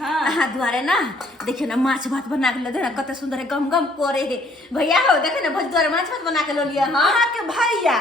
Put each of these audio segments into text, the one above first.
हाँ द्वारे ना देखिए ना माछ भात बना के ले ना कत सुंदर है गम गम करे है भैया हो देखे ना भोज द्वारे माछ भात बना के लो लिया हां के भैया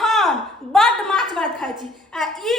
हम बड माछ भात खाइ छी आ ई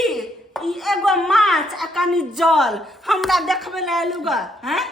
एगो माछ आ कनी जल हमरा देखबे ले आलू ग हैं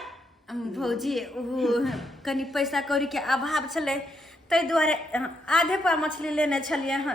भौजी कनी पैसा कौड़ी के अभाव छले तै द्वारे आधे पा मछली लेने छलिए हां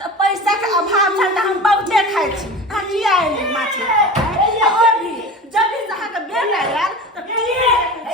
तो पैसा के अभाव छल त हम बहुते खाइ छी हां किया आइली माछ ओ भी जब भी जहां के बेल यार तो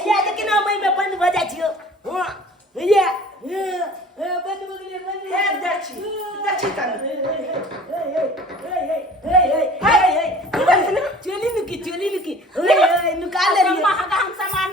या लेकिन मई में बंद हो जाय छियो हां भैया बंद हो गेले बंद है देखी तन चोली लुकी निकाल ले हम सामान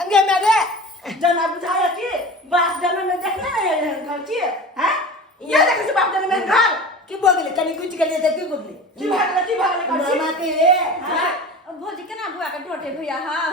अंगे मेरे जना बुझाया कि बाप जन्म में देखना है घर की हैं ये देख से बाप जन्म में घर की बोगले कनी कुछ के लिए देखी बोगले की भागले मामा के हां भौजी केना बुआ के टोटे भैया हां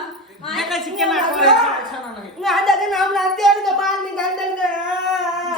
देखै छी केना करे छाना नहीं ना देखे ना हमरा तेल के पान निकाल दे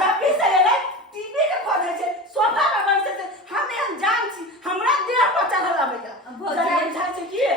जब भी से ले टीवी के खोले छे सोफा पे बैठे छे हम जान छी हमरा देह पर चढ़ल भैया भौजी जान छै की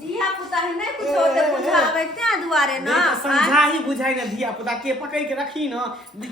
दिया पुता है नहीं कुछ होते बुझावे त्या दुआरे ना समझा ही बुझाई ना दिया पुता के पकड़ के रखी ना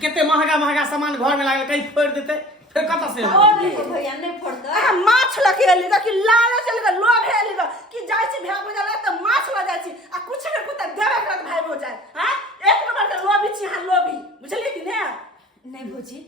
केते महंगा सामान घर में लागल कहीं फोड़ देते फिर कत से ओ देखो भैया नहीं फोड़ता माछ लखेली कि लाल चल के लोभ हेली कि जाय छी भाई बुझला त माछ ल जाय छी आ कुछ ने कुछ देबे करत भाई हो जाय हां एक नंबर के लोभी छी हां लोभी बुझली कि नहीं भौजी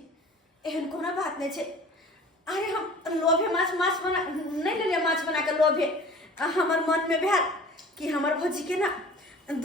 एहन कोनो बात नहीं छे अरे हम लोभे माछ बना नहीं ले लिया माछ बना के लोभे हमर मन में भेल कि हमर भौजी के ना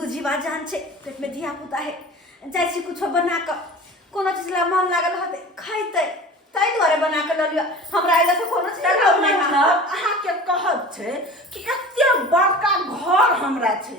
दूजीवा जान छे पेट में धिया पुता है जाय छी कुछ बना के कोनो चीज ला मन लागल होते खाइते तै द्वारे बना के ल लिया हमरा आइला से कोनो चीज लोभ नहीं मतलब अहाँ के कहत छे कि एते बड़का घर हमरा छे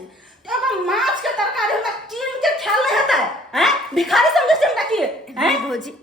एगो माछ के तरकारी हमरा कीन के खेल नहीं हेतै हैं भिखारी समझे से हमरा की हैं भौजी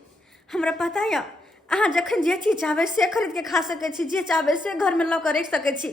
हमरा पता है अहाँ जखन जे चीज चाहबे से खरीद के खा सके छी जे चाहबे से घर में ला के रख सके छी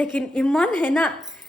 लेकिन ई मन है ना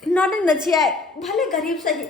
ननद छियै भले गरीब सही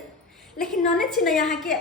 लेकिन ननद छी ना यहाँ के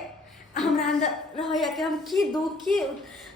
हमरा अंदर रहया कि हम की दू की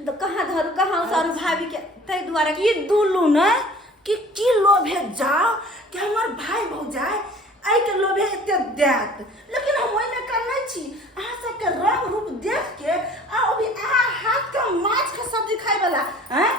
कहाँ धरू कहाँ उतारू भाभी के तै द्वारा की दुलू न कि लोभे जाओ कि हमर भाई भौजाई आई के लोभे एते देत लेकिन हम ओइने करनै छी अहाँ सब के रंग रूप देख के आ अभी अहाँ हाथ के माछ के सब्जी खाइ वाला हैं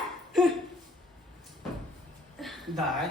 दाई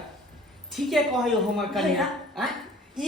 ठीके कहयो हमर कन्या हैं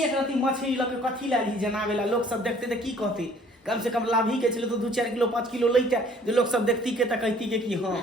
एक रती मछली ल के कथि लाली जनावेला लोग सब देखते त की कहते कम से कम लाभी के चले तो 2-4 किलो 5 किलो लेते जो लोग सब देखती के त कहती के कि हां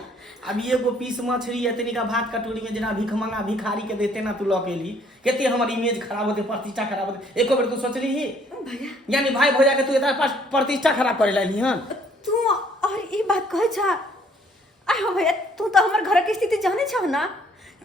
अब एगो पीस मछली इतनी का भात कटोरी में जना भीख मंगा भिखारी के देते ना तू लकेली केते हमर इमेज खराब होते प्रतिष्ठा खराब होते एको बेर तू सोचली ही भैया यानी भाई भौजा के तू इतना प्रतिष्ठा खराब करे लाली हन तू और ई बात कहे छ आय हो भैया तू तो हमर घर के स्थिति जाने छ ना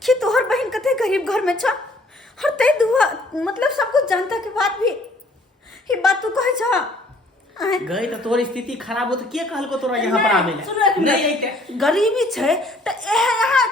कि तोहर बहन कते गरीब घर में छ और तै दुआ मतलब सब कुछ जानता के बाद भी ई बात तू कहे छ गई तो तोर स्थिति खराब हो तो के कहलको तोरा यहाँ पर आवे नहीं ऐते गरीबी छै त यहाँ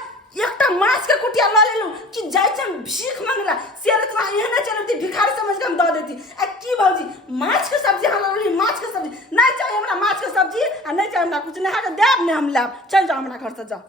एकटा माछ के कुटिया ल लेलु कि जाय छ भीख मंगला से इतना एहने चलती भिखारी समझ के हम द देती आ की भौजी माछ के सब्जी हम लेली माछ के सब्जी नहीं चाहिए हमरा माछ के सब्जी आ नहीं चाहिए हमरा कुछ नहीं देब ने हम लाब चल जाओ हमरा घर से जाओ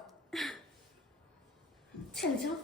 चल जाओ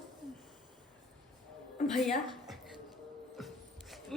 भैया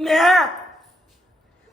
मैं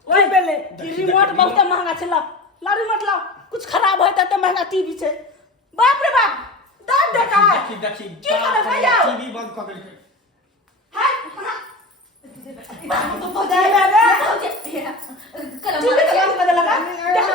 ओए बेले कि रिमोट बहुत महंगा छै ला रिमोट ला कुछ खराब होता तो महंगा टीवी छै बाप रे बाप दाद देखा देखी की करे भैया टीवी बंद कर दे हाय तो बजाय बेले टीवी के बंद कर लगा देख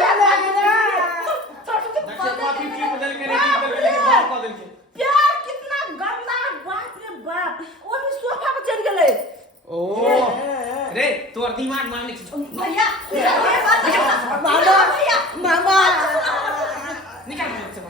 कॉफी की बदल के बंद कर दे प्यार कितना गंदा बाप रे बाप वो भी सोफा पे चढ़ गेले ओ रे तोर दिमाग मारने भैया मामा मामा निकाल से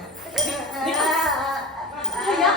भैया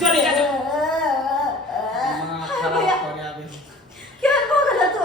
चले जा भैया क्या हो गया तो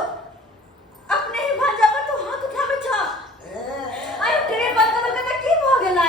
अपने ही भांजा पर तू हाथ उठावे छ आय टीवी बंद कर के की हो गेला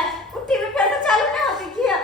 टीवी फिर से चालू नहीं होती किया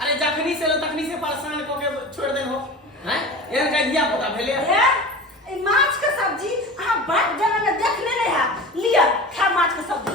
अरे जखनी से लो तखनी से परेशान को के छोड़ दे हो हैं एन का दिया पता भेले ए माछ के सब्जी अहाँ बाप जना में देख ले रहा लिया खा माछ के सब्जी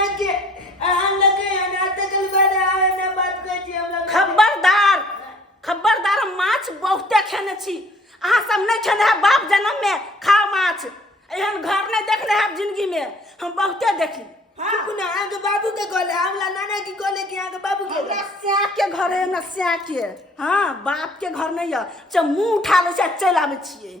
जिंदगी में हम बहुते देखी। हाँ कुना आगे बाबू के गोले हमला नाना की गोले के आगे बाबू के हमरा स्याह के घर है, हमरा स्याह के। हाँ बाप के घर नहीं है। च मुंह उठा ले से चल आवे छिए।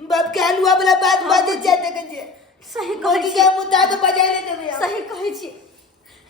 बाप के हलुआ वाला बात बाजे जाते के सही कोई कहै के मुद्दा तो बजाय ले देबे। सही कहै छी।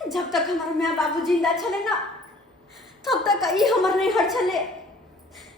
जब तक हमार माँ बाबू जिंदा छले ना तब तक ई हमर नहीं हर छले,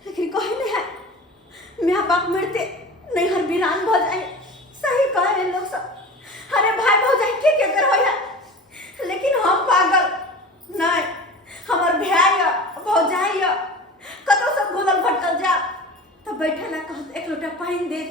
लेकिन कहे नहीं है माँ बाप मरते नहीं हर वीरान भ जाए। सही कहे लोग सब। अरे भाई भौजाई के कर होया, लेकिन हम पागल नहीं। हमार भाई भौजाई कतो सब घुलल भटकल जा तब बैठे ला कहत एक लोटा पानी दे,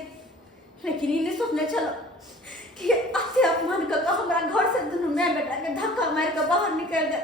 लेकिन ई नहीं सोचने चलो कि अते अपमान कर हमरा घर से दुनू मैं बेटा के धक्का मार के बाहर निकल दे।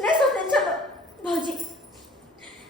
नहीं सोचने चलो भौजी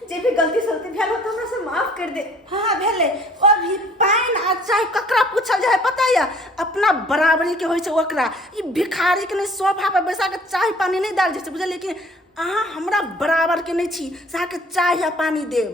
जे भी गलती सलती भेल हो तो हमरा से माफ कर दे। हाँ भेले। और भी पाइन आ चाहे ककरा पूछल जाए पता है अपना बराबरी के होय छै ओकरा। ई भिखारी के नहीं सोफा पर बैसा के चाय पानी नहीं डाल छै बुझलिए कि अहाँ हमरा बराबर के नहीं छी से अहाँ के चाय या पानी देब।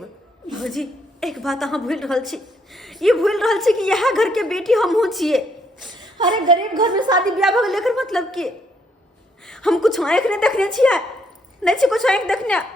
भौजी एक बात अहाँ भूल रहल छी। ये भूल रहल छी कि यह घर के बेटी हमहू छिए। अरे गरीब घर में शादी ब्याह भ गेल एकर मतलब की हम कुछ आँख नहीं देखने छिए? नहीं छी कुछ आँख देखने?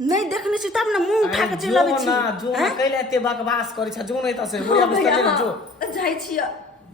नहीं देखने छी तब ना मुंह उठा के चल आबै छी। ना जो ना कैले एते बकवास करै छ जो नहीं त से बुढ़िया बिस्तर ले जो जाई छिए।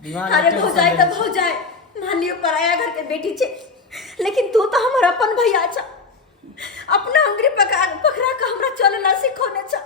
दिमाग अरे में भौजाई टेंशन तो भौजाई मान लियो पराया घर के बेटी छे, लेकिन तू तो हमर अपन भैया छ। अपना अंगरी पकड़ा के हमरा चलना सिखौने छ,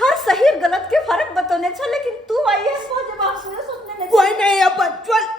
हर सही और गलत के फर्क बतौने छ, लेकिन तू आई है सोच बाप से सोचने नहीं। कोई नहीं अपन चल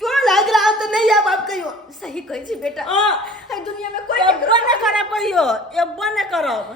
चल लाग रहा तो नहीं आ बाप कहियो। सही कहि छी बेटा। हां है दुनिया में कोई ए बने करे पहियो ए बने करब।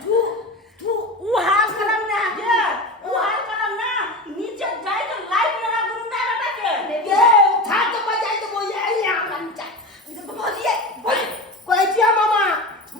तू उ हाल करम ना के उ हाल करम ना नीचे जाय तो लाइट लगा गुंडा बेटा के ये उठा के बजाय तो वो यही हमरा नीचे भौजी कोई जिया मामा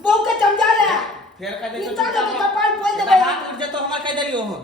बहू के समझा ले फिर कह दे इतना तो के कपाल फोड़ देबे। हाथ उठ जा तो हमरा कह देलियो हो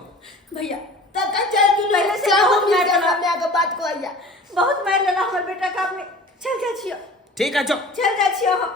भैया तब तक चल तू पहले से सब बहुत मिल मार के डाला। मैं आगे बात को आइया। बहुत मार लेला हमर बेटा का आपने। चल जा छियो ठीक है चल चल जा छियो हम।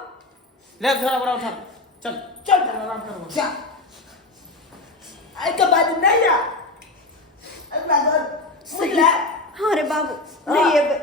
ले थोड़ा बड़ा उठा चल चल आराम कर जा आई के बाद नहीं आ अगला घर मुझला। हाँ रे बाबू नहीं एबे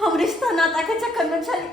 हम रिश्ता नाता के चक्कर में चली,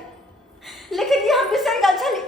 लेकिन ये हम बिसर गल चली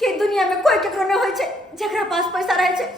कि दुनिया में कोई केकरो नहीं होय छै जेकरा पास पैसा रहे छै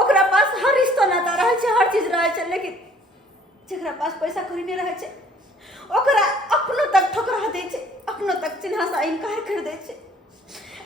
ओकरा पास हर रिश्ता नाता रहे छै, हर चीज रहे छै, लेकिन जेकरा पास पैसा कौड़ी नहीं रहे छै ओकरा अपनो तक ठोकरा दै छै, अपनो तक चिन्हा सा इनकार कर दै छै।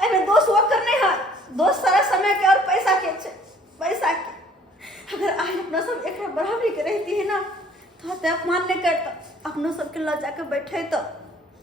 एमे दोष ओकर नहीं है, दोष सारा समय के और पैसा के छै। पैसा के अगर आज अपना सब एक बराबरी के रहती है ना तो ते अपमान नहीं करता, अपनों सबके लजा के बैठे तो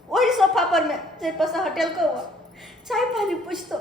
वही सोफा पर में जे पैसा होटल को चाय पानी पूछतो,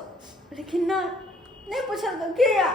लेकिन ना नहीं पूछल तो के या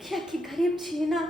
क्या कि गरीब छी ना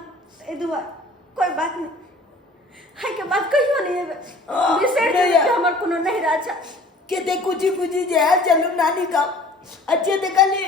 ए दुआ कोई बात नहीं है के बात कहियो नहीं है विशेष के हमर कोनो नहीं राजा के दे कुछ जे है चलो नानी का अच्छे देखले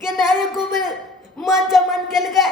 के नारे को मन जमन के लगे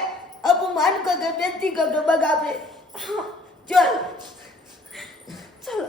अपमान को बेइज्जती कर दो बगा पे। चल चलो